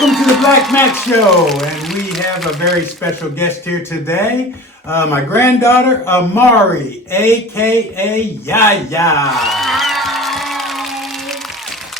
Welcome to the Blackmac Show, and we have a very special guest here today, my granddaughter, Amari, a.k.a. Yaya.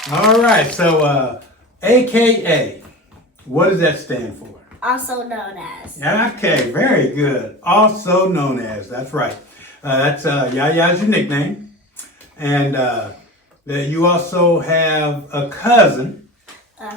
Hi. All right, so a.k.a., what does that stand for? Also known as. Okay, very good. Also known as, that's right. That's Yaya's your nickname. And that you also have a cousin,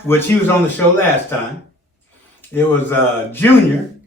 which he was on the show last time. It was Junior,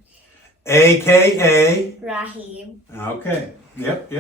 a.k.a. Raheem. Okay. Yep.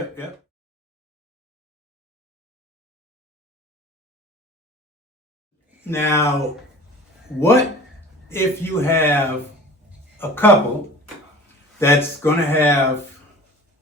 Now, what if you have a couple that's going to have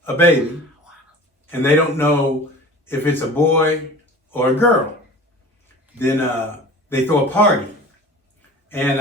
a baby and they don't know if it's a boy or a girl? Then they throw a party. And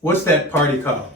what's that party called?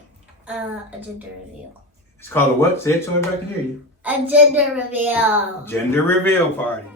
A gender reveal. It's called a what? Say it so everybody can hear you. A gender reveal. Gender reveal party.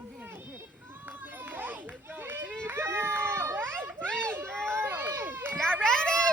Y'all ready?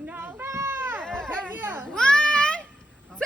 No. Okay, yeah. 1, 2.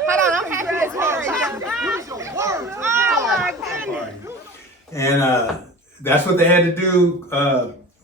Hold on, I'm happy as hell. And that's what they had to do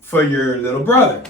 for your little brother,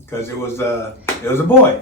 because it was a boy.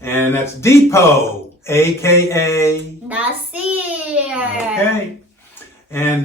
And that's Depot, a.k.a. Nasir. Okay. And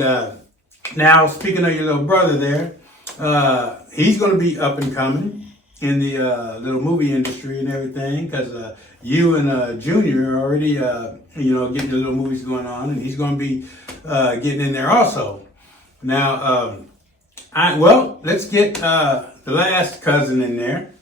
now, speaking of your little brother there, he's going to be up and coming in the little movie industry and everything, because you and Junior are already, getting the little movies going on, and he's going to be getting in there also. Now, let's get the last cousin in there,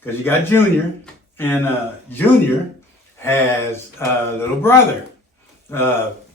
because you got Junior, and Junior has a little brother.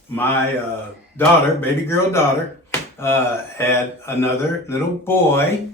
My daughter, baby girl daughter, had another little boy,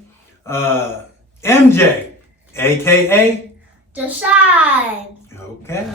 MJ, a.k.a. Deshaun. Okay.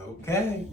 Okay.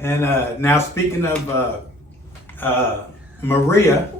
And now, speaking of Maria,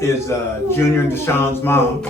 is Junior and Deshaun's mom,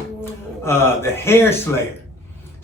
the hair slayer.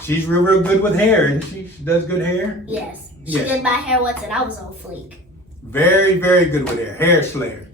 She's real good with hair, isn't she? She does good hair? Yes. She Yes. did my hair once and I was on fleek. Very good with hair slayer.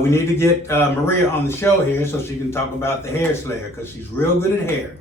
We need to get Maria on the show here so she can talk about the hair slayer, because she's real good at hair.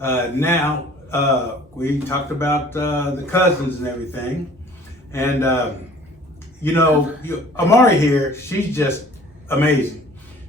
Now, we talked about the cousins and everything. And, Amari here, she's just amazing.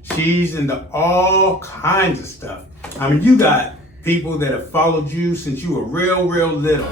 She's into all kinds of stuff. I mean, you got people that have followed you since you were real little.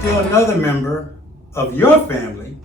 Still another member of your family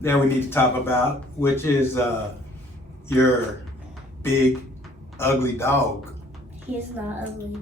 that we need to talk about, which is your big, ugly dog. He's not ugly.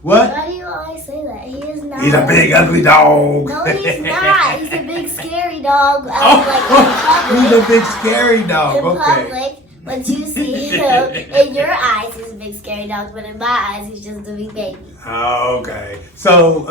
What? Why do you always say that? He is not. He's a big, ugly dog. No, he's not. He's a big, scary dog. In He's a big, scary dog. In Okay. public, but you see him in your eyes, he's a big, scary dog. But in my eyes, he's just a big baby. Okay. So,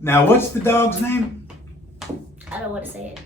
now what's the dog's name? I don't want to say it.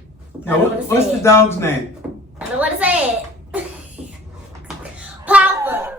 Now, what's the dog's name? I don't want to say it. Papa.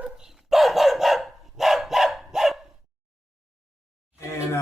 And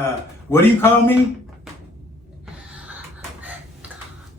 what do you call me?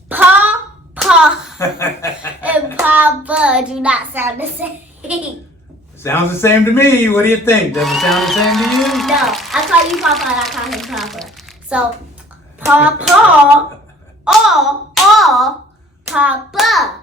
Papa and Papa do not sound the same. Sounds the same to me. What do you think? Does it sound the same to you? No, I call you Papa and I call him Papa. So, Papa, Papa,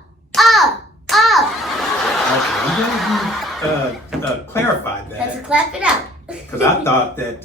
Okay, I'm glad you clarified Let's that. clap it out. Because I thought that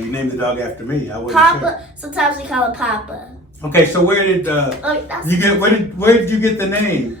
you named the dog after me. I wasn't sure. Papa. Sometimes we call him Papa. Okay, so where did That's you get? Where did you get the name?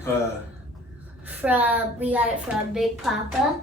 we got it from Big Papa,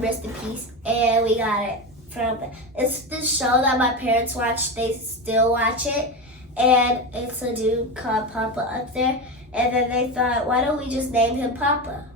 rest in peace, and we got it from. It's this show that my parents watch. They still watch it, and it's a dude called Papa up there. And then they thought, why don't we just name him Papa?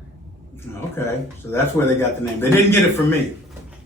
Okay, so that's where they got the name. They didn't get it from me.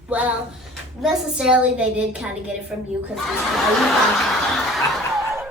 Well, necessarily they did kind of get it from you because we saw you Papa.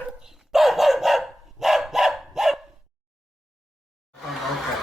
Okay.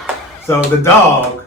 So the dog,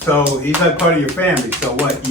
so he's like part of your family. So what,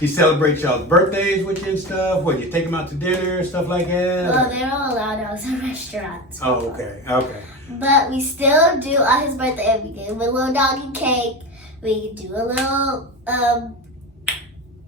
he celebrates y'all's birthdays with you and stuff? What, you take him out to dinner and stuff like that? Well, they don't allow dogs in restaurants. Oh, okay, okay. But we still do on his birthday. We give him a little doggy cake. We do a little,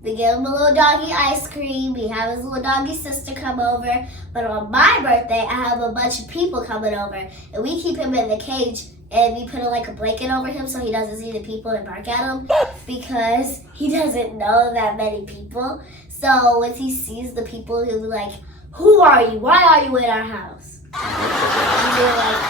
we give him a little doggy ice cream. We have his little doggy sister come over. But on my birthday, I have a bunch of people coming over. And we keep him in the cage. And we put like a blanket over him so he doesn't see the people and bark at him. Because he doesn't know that many people. So once he sees the people, he'll be like, who are you? Why are you in our house? And they're like,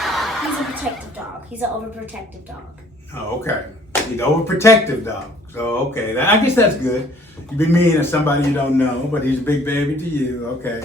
he's a protective dog. He's an overprotective dog. Oh, okay. He's an overprotective dog. So, okay. I guess that's good. You be mean to somebody you don't know, but he's a big baby to you. Okay.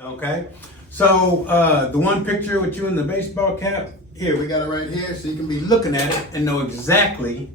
Okay. So, the one picture with you in the baseball cap, here, we got it right here, so you can be looking at it and know exactly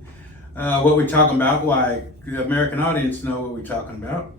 what we're talking about, why the American audience know what we're talking about.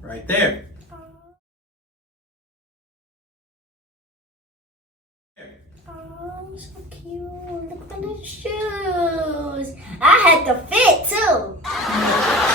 Right there. Oh, so cute. Look at the shoes. I had the fit too.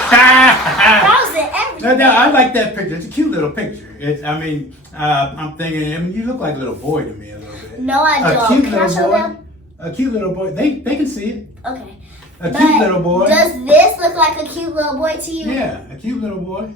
That was in everything. I like that picture. It's a cute little picture. I'm thinking, you look like a little boy to me a little bit. No, I don't. A cute Can I little show boy. them? A cute little boy. They can see it. Okay. A cute little boy. Does this look like a cute little boy to you? Yeah, a cute little boy.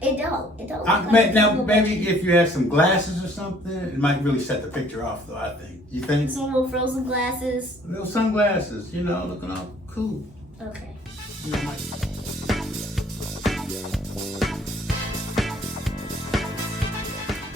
It don't. It don't. Look like a cute Now, little maybe boy. if you had some glasses or something, it might really set the picture off, though, I think. You think? Some little frozen glasses. Little sunglasses, looking all cool. Okay.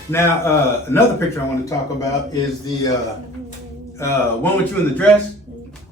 Now, another picture I want to talk about is the one with you in the dress,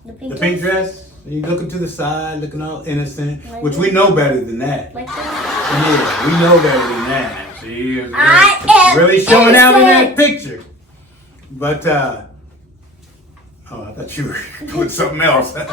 The pink, the pink dress. You looking to the side, looking all innocent, Like which this? we know better than that. Like that. Yeah, we know better than that. See, it's I am really showing out in that innocent. picture. But, I thought you were doing something else. Okay,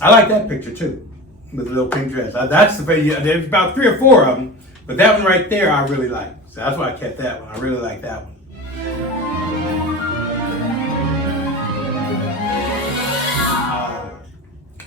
I like that picture too, with the little pink dress. That's the picture. There's about 3 or 4 of them, but that one right there I really like. So that's why I kept that one. I really like that one.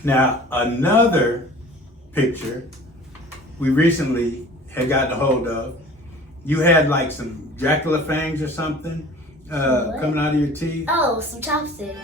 Now, another picture we recently had gotten a hold of. You had like some Dracula fangs or something coming out of your teeth. Oh, some chopsticks.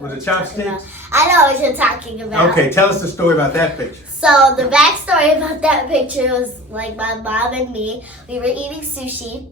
Was it chopsticks? I know what you're talking about. Okay, tell us the story about that picture. So the backstory about that picture was like my mom and me. We were eating sushi,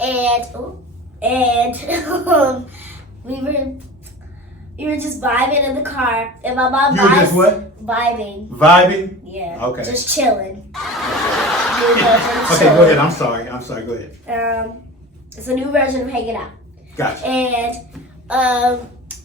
and we were just vibing in the car, and my mom You were just what? Vibing. Vibing? Yeah. Okay. Just chilling. Okay, go ahead. I'm sorry. Go ahead. It's a new version of hanging out. Gotcha. And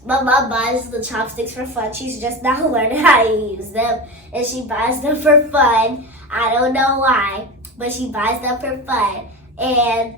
my mom buys the chopsticks for fun. She's just now learning how to use them. And she buys them for fun. I don't know why, but she buys them for fun. And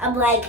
I'm like,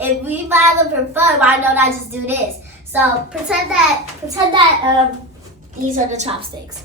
if we buy them for fun, why don't I just do this? So pretend that these are the chopsticks.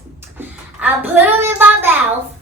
I put them in my mouth,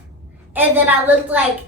and then I looked like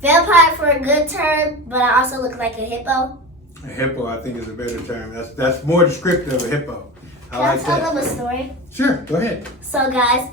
vampire for a good term, but I also look like a hippo. A hippo, I think, is a better term. That's more descriptive of a hippo. Can I tell them a story? Sure, go ahead. So guys,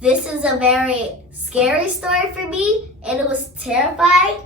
this is a very scary story for me, and it was terrifying.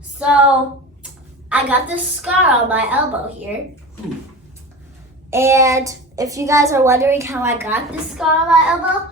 So I got this scar on my elbow here. And if you guys are wondering how I got this scar on my elbow,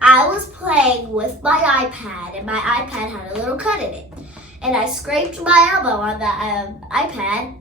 I was playing with my iPad, and my iPad had a little cut in it. And I scraped my elbow on the iPad,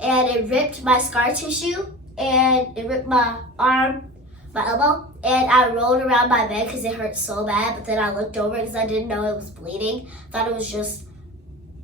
and it ripped my scar tissue, and it ripped my arm, my elbow, and I rolled around my bed because it hurt so bad. But then I looked over because I didn't know it was bleeding. Thought it was just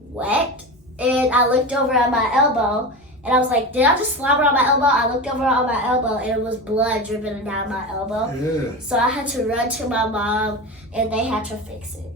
wet. And I looked over at my elbow, and I was like, did I just slobber on my elbow? I looked over on my elbow, and it was blood dripping down my elbow. Yeah. So I had to run to my mom, and they had to fix it.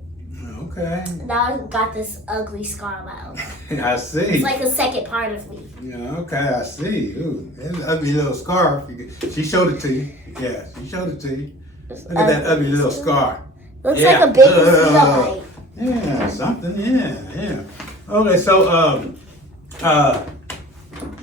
Okay. Now I got this ugly scar on my elbow. I see. It's like the second part of me. Yeah, okay, I see. Ooh, that's an ugly little scar. She showed it to you. Yeah, she showed it to you. Look at that ugly little scar. Looks like a big mosquito bite. Yeah, something, yeah. Okay, so,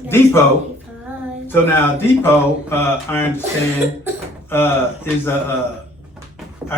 Depot. So now, Depot, I understand, is I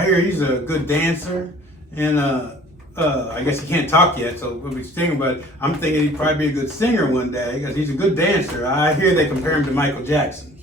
hear he's a good dancer, and I guess he can't talk yet, so we'll be singing, but I'm thinking he'd probably be a good singer one day, because he's a good dancer. I hear they compare him to Michael Jackson.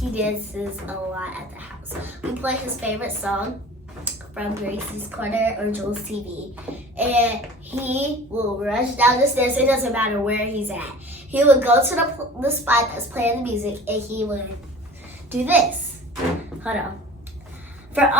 He dances a lot at the house. We play his favorite song from Gracie's Corner or Jules TV, and he will rush down the stairs. It doesn't matter where he's at. He would go to the spot that's playing the music, and he would do this. Hold on. For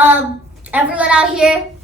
everyone out here,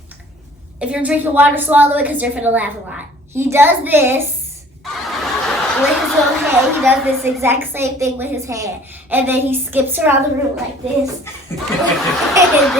if you're drinking water, swallow it because you're finna laugh a lot. He does this with his little hand. He does this exact same thing with his hand, and then he skips around the room like this. And then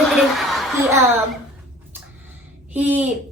he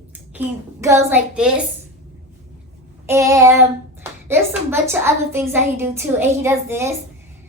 goes like this, and there's a bunch of other things that he do too. And he does this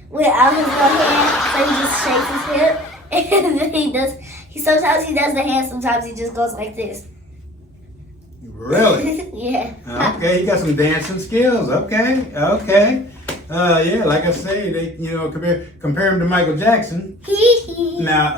without his little hand, so he just shakes his hip, and then sometimes he does the hand, sometimes he just goes like this. Really? Yeah. Okay, you got some dancing skills. Okay. Yeah, like I say, they compare him to Michael Jackson. Now,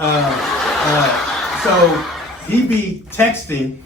so he be texting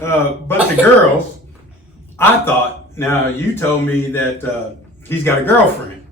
a bunch of girls. I thought. Now you told me that he's got a girlfriend.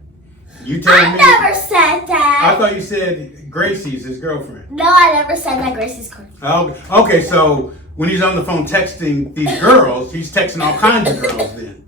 You told me. I never said that. I thought you said Gracie's his girlfriend. No, I never said that Gracie's girlfriend. Okay, so when he's on the phone texting these girls, he's texting all kinds of girls then.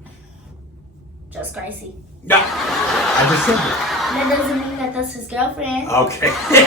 Just Gracie. Yeah, I just said that. That doesn't mean that that's his girlfriend. Okay. He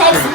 texts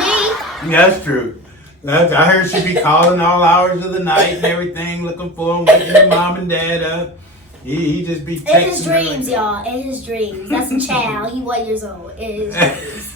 me. That's true. I heard she'd be calling all hours of the night and everything, looking for him, waking your mom and dad up. He just be texting. In his dreams, y'all. In his dreams. That's a child. He 1 year old. In his dreams.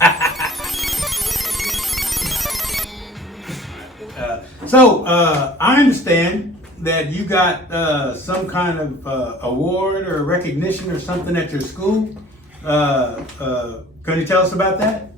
So I understand that you got some kind of award or recognition or something at your school. Can you tell us about that?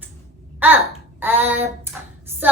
So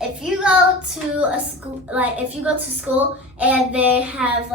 if you go to a school, and they have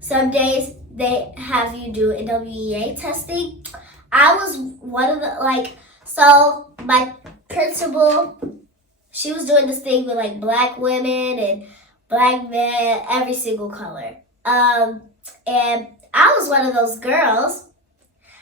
some days they have you do NWEA testing. I was one of the so my principal, she was doing this thing with black women and black men, every single color. And I was one of those girls.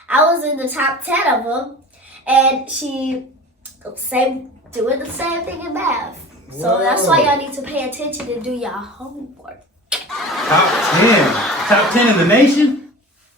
I was in the top 10 of them, and she doing the same thing in math. Whoa. So that's why y'all need to pay attention and do your homework. Top 10 in the nation?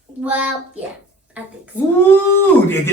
Well, yeah, I think so. Ooh, did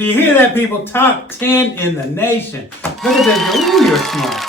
you hear that, people? Top 10 in the nation. Look at that. Ooh, you're smart.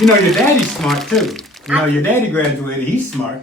You know, your daddy's smart, too. You know, your daddy graduated. He's smart.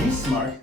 He's smart.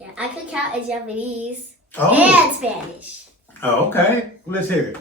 Yeah, I could count in Japanese Oh. and Spanish. Oh, okay. Let's hear it.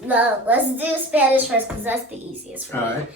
No, let's do Spanish first because that's the easiest for All me. right.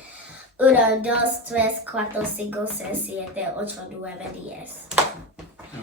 1, 2, 3, 4, 5, 6, 7, 8, 9, 10.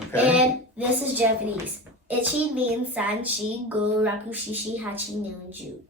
Okay. And this is Japanese. Ichi, nin, san, shi, go, raku, shishi, hachi, nunju.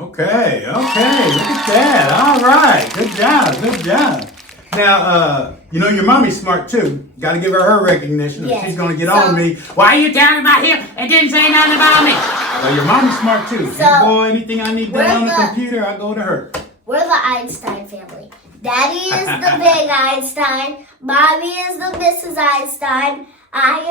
Okay. Look at that. All right. Good job. Now, you know your mommy's smart too. Got to give her recognition. Yes. She's gonna get on me. Why are you telling about him and didn't say nothing about me? Well, your mommy's smart too. So, Boy, anything I need done on the computer, I go to her. We're the Einstein family. Daddy is the big Einstein. Mommy is the Mrs. Einstein. I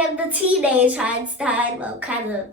am the teenage Einstein. Well, kind of.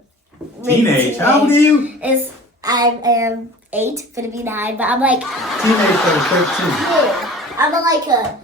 Teenage? How old are you? I am 8, gonna be 9, but I'm like. Teenage for 13. Yeah, I'm like a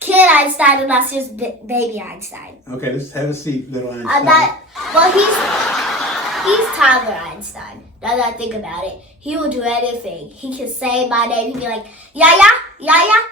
kid Einstein and not just baby Einstein. Okay, let's have a seat, little Einstein. I'm not. Well, he's toddler Einstein. Now that I think about it, he will do anything. He can say my name. He'd be like, Yaya,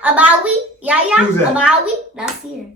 Amawi, Yaya, Who's that? Amawi, Nasir.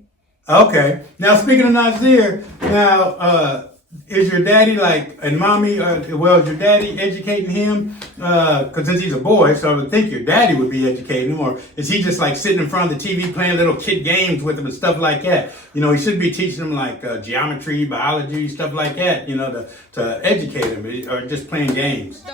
Okay. Now, speaking of Nazir, now, is your daddy and mommy, is your daddy educating him? Because since he's a boy, so I would think your daddy would be educating him. Or is he just sitting in front of the TV playing little kid games with him and stuff like that? You know, he should be teaching him geometry, biology, stuff like that, you know, to educate him, or just playing games.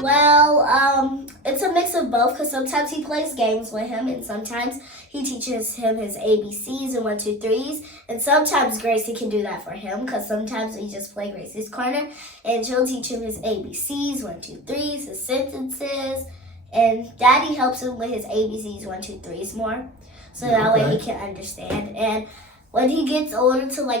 Well, it's a mix of both because sometimes he plays games with him and sometimes he teaches him his ABCs and 1, 2, 3s. And sometimes Gracie can do that for him because sometimes we just play Gracie's Corner and she'll teach him his ABCs, 1, 2, 3s, his sentences. And Daddy helps him with his ABCs, 1, 2, 3s more. So that way he can understand. And when he gets older to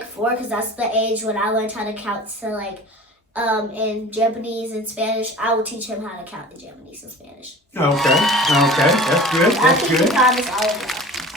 4, because that's the age when I learned how to count to in Japanese and Spanish, I will teach him how to count in Japanese and Spanish. Okay, that's good. That's good. Promise all of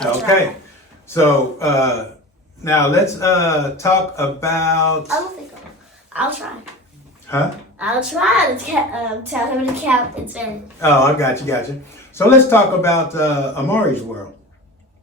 that. Okay, so now let's talk about. I'll try. Huh? I'll try to tell him to count in Spanish. Oh, I got you. So let's talk about Amari's world.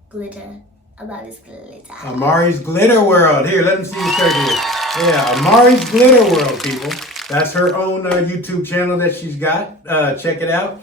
Glitter. About his glitter. Amari's glitter world. Here, let him see the shirt here. Yeah, Amari's glitter world, people. That's her own YouTube channel that she's got. Check it out.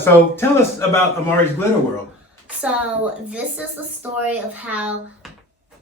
So tell us about Amari's glitter world. So this is the story of how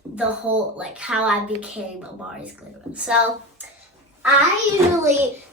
the whole, how I became Amari's glitter world. So I usually,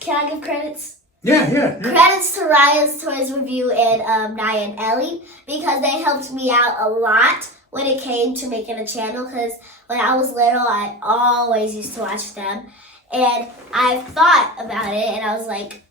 can I give credits? Yeah. Credits to Ryan's Toys Review and Nia and Ellie because they helped me out a lot when it came to making a channel because when I was little, I always used to watch them. And I thought about it and I was like,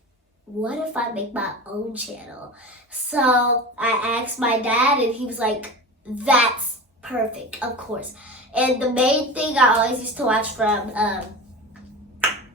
what if I make my own channel? So I asked my dad and he was like, that's perfect, of course. And the main thing I always used to watch from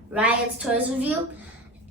Ryan's Toys Review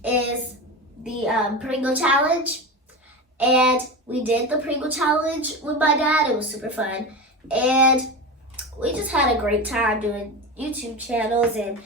is the Pringle Challenge. And we did the Pringle Challenge with my dad. It was super fun. And we just had a great time doing YouTube channels. And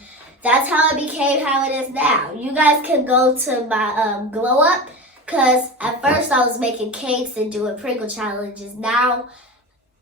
that's how it became how it is now. You guys can go to my Glow Up. Because at first I was making cakes and doing Pringle Challenges. Now,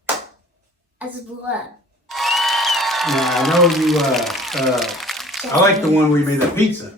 I just blew up. Now, I know you, I like the one where you made the pizza.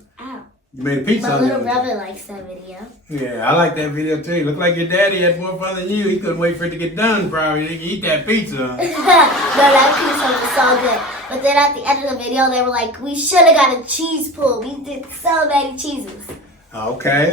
You made a pizza. My little brother likes that video. Yeah, I like that video too. Looked like your daddy had more fun than you. He couldn't wait for it to get done, probably. He could eat that pizza. No, that pizza was so good. But then at the end of the video, they were like, we should have got a cheese pool. We did so many cheeses. Okay.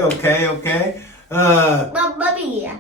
Mommy, yeah.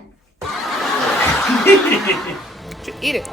Eat it.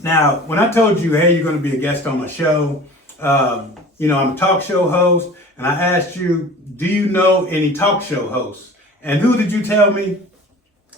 Now, when I told you, hey, you're going to be a guest on my show, I'm a talk show host, and I asked you, do you know any talk show hosts? And who did you tell me?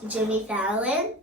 Jimmy Fallon.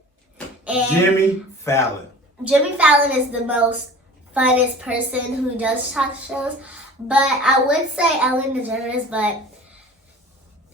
Jimmy Fallon. Jimmy Fallon is the most funnest person who does talk shows, but I would say Ellen DeGeneres, but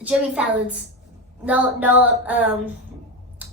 Jimmy Fallon's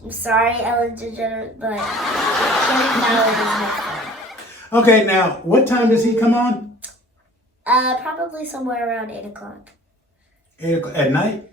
I'm sorry, Ellen DeGeneres, but Jimmy Fallon is my friend. Okay, now, what time does he come on? Probably somewhere around 8 o'clock. 8 o'clock at night?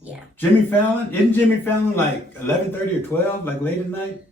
Yeah. Jimmy Fallon? Isn't Jimmy Fallon 11:30 or 12, late at night?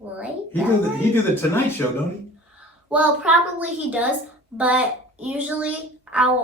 Late? He do the Tonight Show, don't he? Well, probably he does, but usually I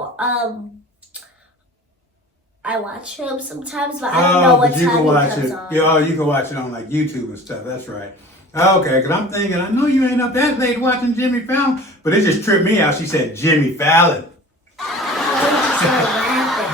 I watch him sometimes, but I don't know what but you time can he watch comes it. on. Yeah, you can watch it on like YouTube and stuff. That's right. Okay, because I'm thinking, I know you ain't up that late watching Jimmy Fallon, but it just tripped me out. She said Jimmy Fallon.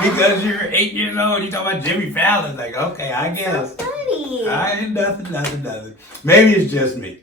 Because you're 8 years old, you talking about Jimmy Fallon. Like, okay, I guess. So funny. I ain't nothing. Maybe it's just me.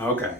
Okay.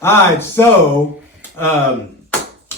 All right, so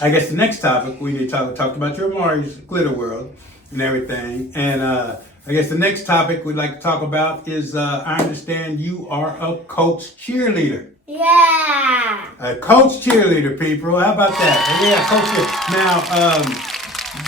I guess the next topic we need to talk about your Amari's glitter world and everything. And I guess the next topic we'd like to talk about is I understand you are a coach cheerleader. Yeah. A coach cheerleader, people. How about that? Yeah, coach cheerleader.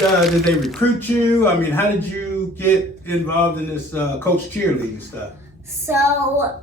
Now, did they recruit you? I mean, how did you get involved in this coach cheerleading stuff? So,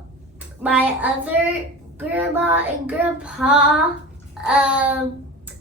my other grandma and grandpa,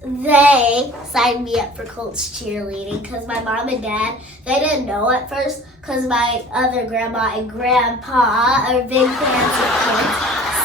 they signed me up for coach cheerleading because my mom and dad, they didn't know at first because my other grandma and grandpa are big fans of kids.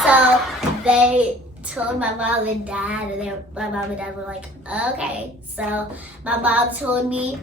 So they told my mom and dad, and my mom and dad were like, okay. So my mom told me,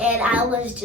and I was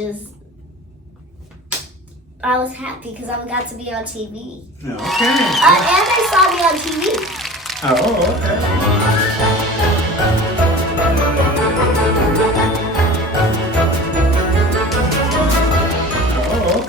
happy because I got to be on TV. Okay. And they saw me on TV. Oh, okay.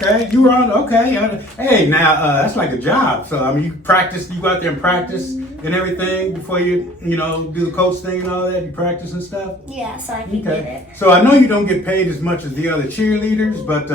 Okay, you were on. Okay, hey, now that's like a job. So I mean, you practice. You go out there and practice and everything before you do the coach thing and all that. You practice and stuff. Yeah, so I can get it. So I know you don't get paid as much as the other cheerleaders, but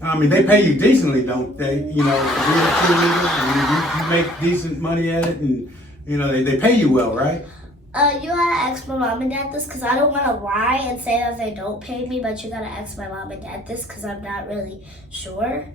I mean, they pay you decently, don't they? You know, for being a cheerleader, I mean, you make decent money at it, and they pay you well, right? You gotta ask my mom and dad this because I don't want to lie and say that they don't pay me, but you gotta ask my mom and dad this because I'm not really sure.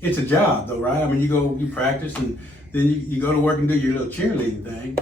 It's a job, though, right? I mean, you practice, and then you go to work and do your little cheerleading thing.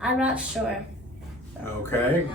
I'm not sure. Okay.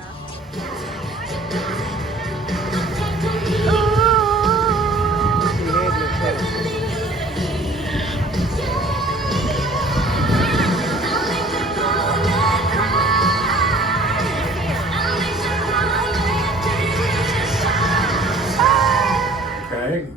Okay.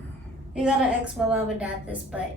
You gotta ask my mom and dad this, but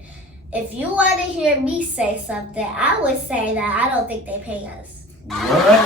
if you want to hear me say something, I would say that I don't think they pay us. What?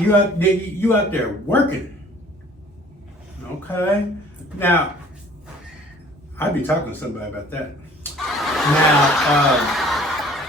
You out there working? Okay. Now, I'd be talking to somebody about that.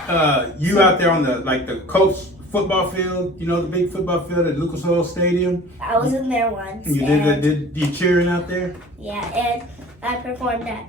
Now, you out there on the Colts football field, the big football field at Lucas Oil Stadium? I was in there once. You did you cheering out there? Yeah, and I performed at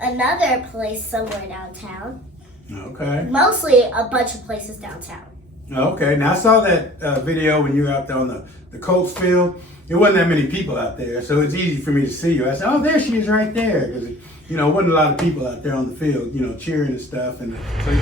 another place somewhere downtown. Okay. Mostly a bunch of places downtown. Okay. Now, I saw that video when you were out there on the Colts field. There wasn't that many people out there, so it's easy for me to see you. I said, oh, there she is right there. Because, wasn't a lot of people out there on the field, cheering and stuff. And so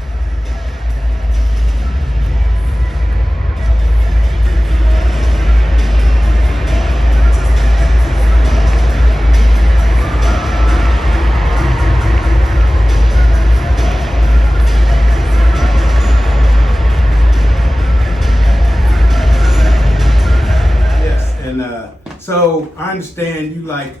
So I understand you like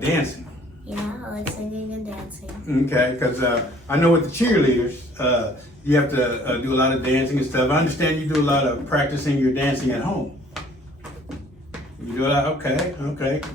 dancing. Yeah, I like singing and dancing. Okay, because I know with the cheerleaders, you have to do a lot of dancing and stuff. I understand you do a lot of practicing your dancing at home. You do a lot. Okay.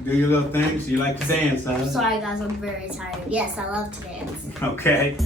Do your little things. You like to dance, huh? Sorry, guys, I'm very tired. Yes, I love to dance. Okay.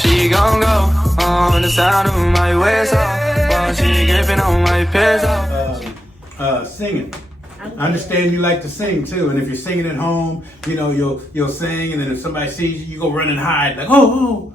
She gon' go on the sound of my whistle while she gripping on my pistol. Singing. I understand you like to sing too, and if you're singing at home, you'll sing, and then if somebody sees you, you go run and hide, like oh,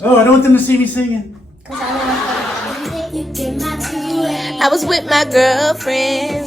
I don't want them to see me singing. I was with my girlfriend.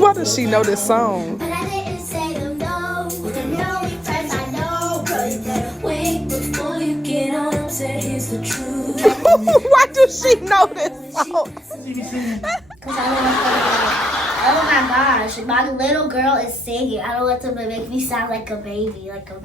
Why does she know this song? But I didn't say them no. The only friends I know. Girl, you better wait before you get on. Said here's the truth. Why does she know this song? Because I don't want them to like, oh my gosh, my little girl is singing. I don't want them to make me sound like a baby, like a...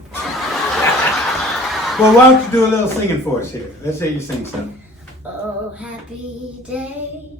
Well, why don't you do a little singing for us here? Let's hear you sing something. Oh, happy day.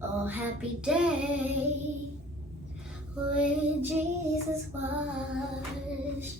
Oh, happy day. When Jesus washed.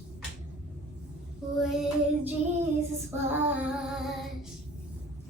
When Jesus washed.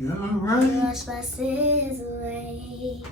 All right. Wash my sins away.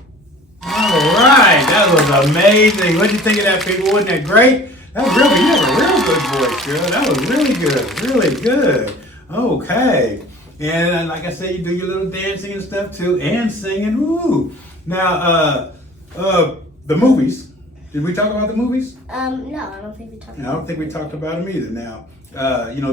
All right. That was amazing. What did you think of that, people? Wasn't that great? That really, you have a real good voice, girl. That was really good. Really good. Okay. And like I said, you do your little dancing and stuff too, and singing. Woo. Now, the movies. Did we talk about the movies? No, I don't think we talked I don't think we talked about them either. Now,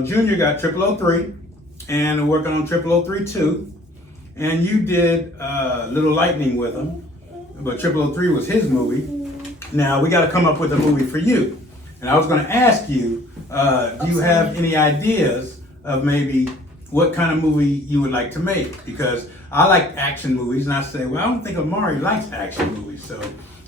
Junior got 003 and working on 003 too. And you did Little Lightning with him, but 003 was his movie. Now, we got to come up with a movie for you. And I was going to ask you, do you have any ideas of maybe what kind of movie you would like to make? Because I like action movies, and I say, well, I don't think Amari likes action movies. So,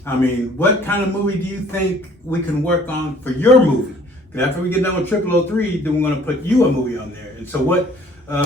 I mean, what kind of movie do you think we can work on for your movie? Because after we get done with 003, then we're going to put you a movie on there. And so what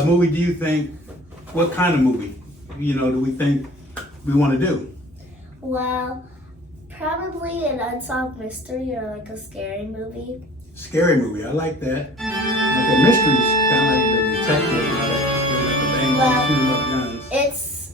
movie do you think, what kind of movie, do we think we want to do? Well, probably an unsolved mystery or like a scary movie. Scary movie, I like that. Like a mystery, kind of like the detective, shooting up guns. It's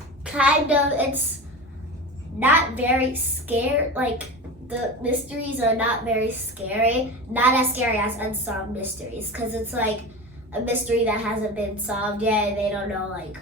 not very scary. Like, the mysteries are not very scary. Not as scary as unsolved mysteries, because it's like a mystery that hasn't been solved yet, and they don't know, like,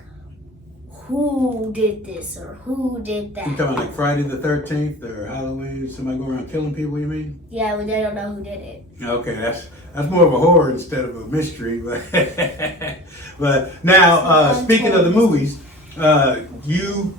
who did this or who did that. You talking about like Friday the 13th or Halloween? Somebody go around killing people, you mean? Yeah, when they don't know who did it. Okay, that's more of a horror instead of a mystery. But now, speaking of the movies, you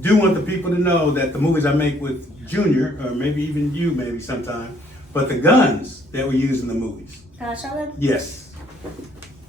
do want the people to know that the movies I make with Junior, or maybe even you maybe sometime, but the guns that we use in the movies. Can I show them? Yes.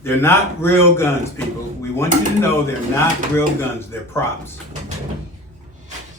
They're not real guns, people. We want you to know they're not real guns. They're props.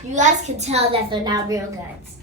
You guys can tell that they're not real guns.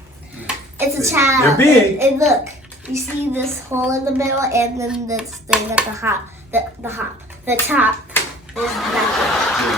It's a child. They're big. And look, you see this hole in the middle, and then this thing at the top. There's Yeah,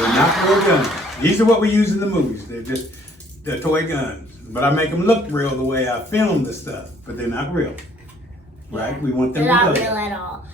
they're not real guns. These are what we use in the movies. They're toy guns. But I make them look real the way I film the stuff. But they're not real. Right? We want them They're to not know. real at all.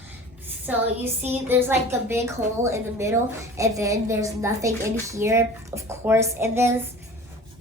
So you see there's like a big hole in the middle, and then there's nothing in here, of course, and then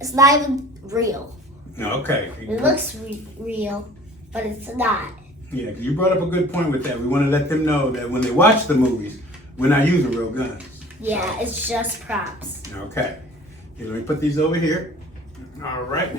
it's not even real. Okay. It looks real, but it's not. Yeah, you brought up a good point with that. We want to let them know that when they watch the movies, we're not using real guns. Yeah, it's just props. Okay. Here, let me put these over here. All right.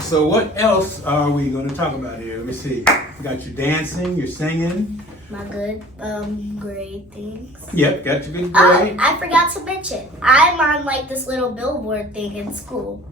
So what else are we going to talk about here? Let me see. You got your dancing, your singing. My good grade things. Yep, got your good Oh, grade. I forgot to mention, I'm on like this little billboard thing in school,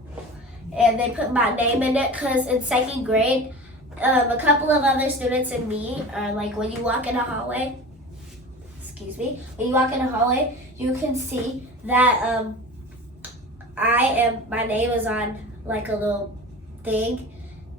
and they put my name in it because in second grade, a couple of other students and me are like, when you walk in a hallway, when you walk in a hallway, you can see that my name is on like a little thing.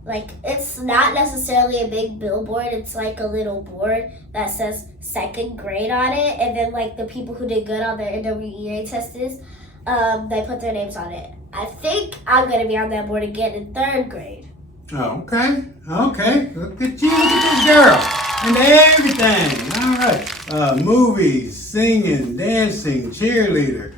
Like, it's not necessarily a big billboard, it's like a little board that says second grade on it, and then like the people who did good on their NWEA tests, they put their names on it. I think I'm gonna be on that board again in third grade. Oh, okay. Okay. Look at you. Look at this girl. And everything. All right. Movies, singing, dancing, cheerleader.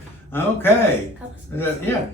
Okay. Yeah.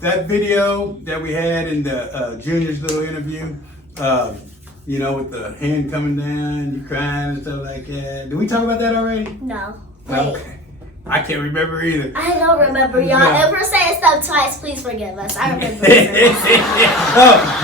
That video that we had in the Junior's little interview, with the hand coming down, you crying and stuff like that. Did we talk about that already? No. Wait. Okay. I can't remember either. I don't remember, y'all. No. If we're saying stuff twice, please forgive us. I remember.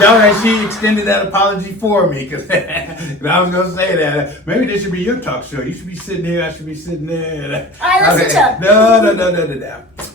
All right, she extended that apology for me because I was going to say that. Maybe this should be your talk show. You should be sitting here. I should be sitting there. All right, let's switch No.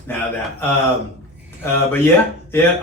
Now. But yeah,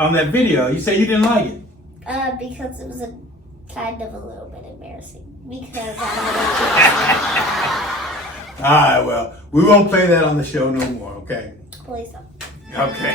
on that video, you say you didn't like it. Because it was kind of a little bit embarrassing because I All right, well, we won't play that on the show no more, okay? don't please don't. Okay.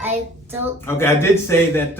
I don't. Okay, I did say that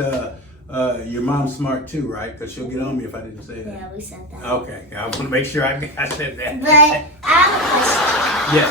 your mom's smart too, right? Because she'll get on me if I didn't say that. Yeah, we said that. Okay, I want to make sure I said that. But I have a question. Yes.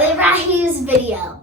They brought his video.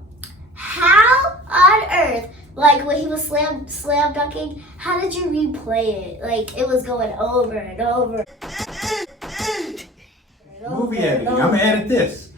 How on earth, like when he was slam dunking, how did you replay it? Like it was going over and over. Movie editing. I'm gonna edit this.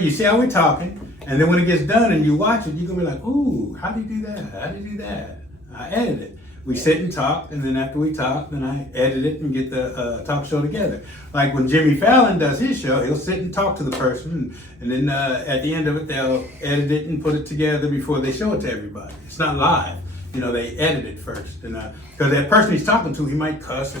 You see how we're talking, and then when it gets done and you watch it, you're gonna be like, "Ooh, how did you do that? How did you do that?" I edit it. We sit and talk, and then after we talk, then I edit it and get the talk show together. Like when Jimmy Fallon does his show, he'll sit and talk to the person, and then at the end of it, they'll edit it and put it together before they show it to everybody. It's not live. They edit it first, and because that person he's talking to, he might cuss or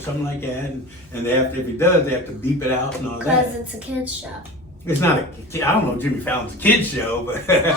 something like that, and they have to, if he does, they have to beep it out and all that. Because it's a kid's show. It's not I don't know if Jimmy Fallon's a kid's show, but it's a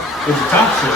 talk show.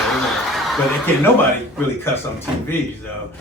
But nobody really cuss on TV, so.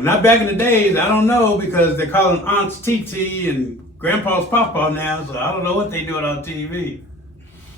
Not back in the days, I don't know, because they're calling aunts TT and grandpa's Papa now, so I don't know what they doing on TV.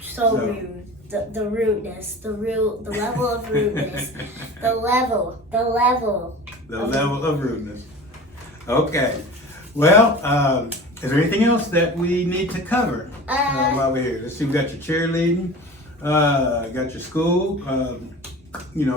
So rude. The rudeness, the level of rudeness, the level. The level of rudeness. Okay. Well, is there anything else that we need to cover while we're here? Let's see, we got your cheerleading, got your school,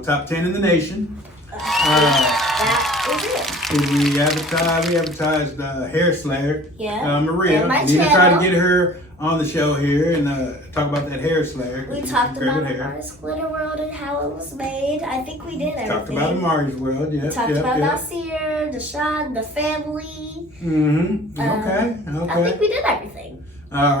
top 10 in the nation. That is it. We advertised Hair Slayer, Maria. And my We need to try channel. to get her on the show here and talk about that Hair Slayer. We talked about hair. Amari's Glitter World and how it was made. I think we did everything. Talked about Amari's World, yeah. Talked about Nasir, Deshaun, the family. Mm-hmm. Okay. I think we did everything. All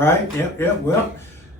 right. Yep. Well,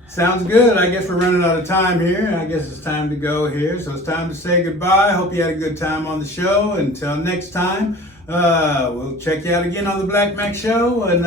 sounds good. I guess we're running out of time here. I guess it's time to go here. So it's time to say goodbye. Hope you had a good time on the show. Until next time, we'll check you out again on the Blackmac Show, and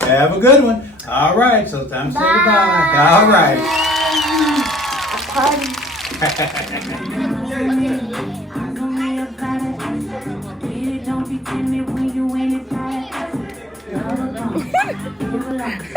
have a good one. All right. So it's time to say goodbye. All right. A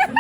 party.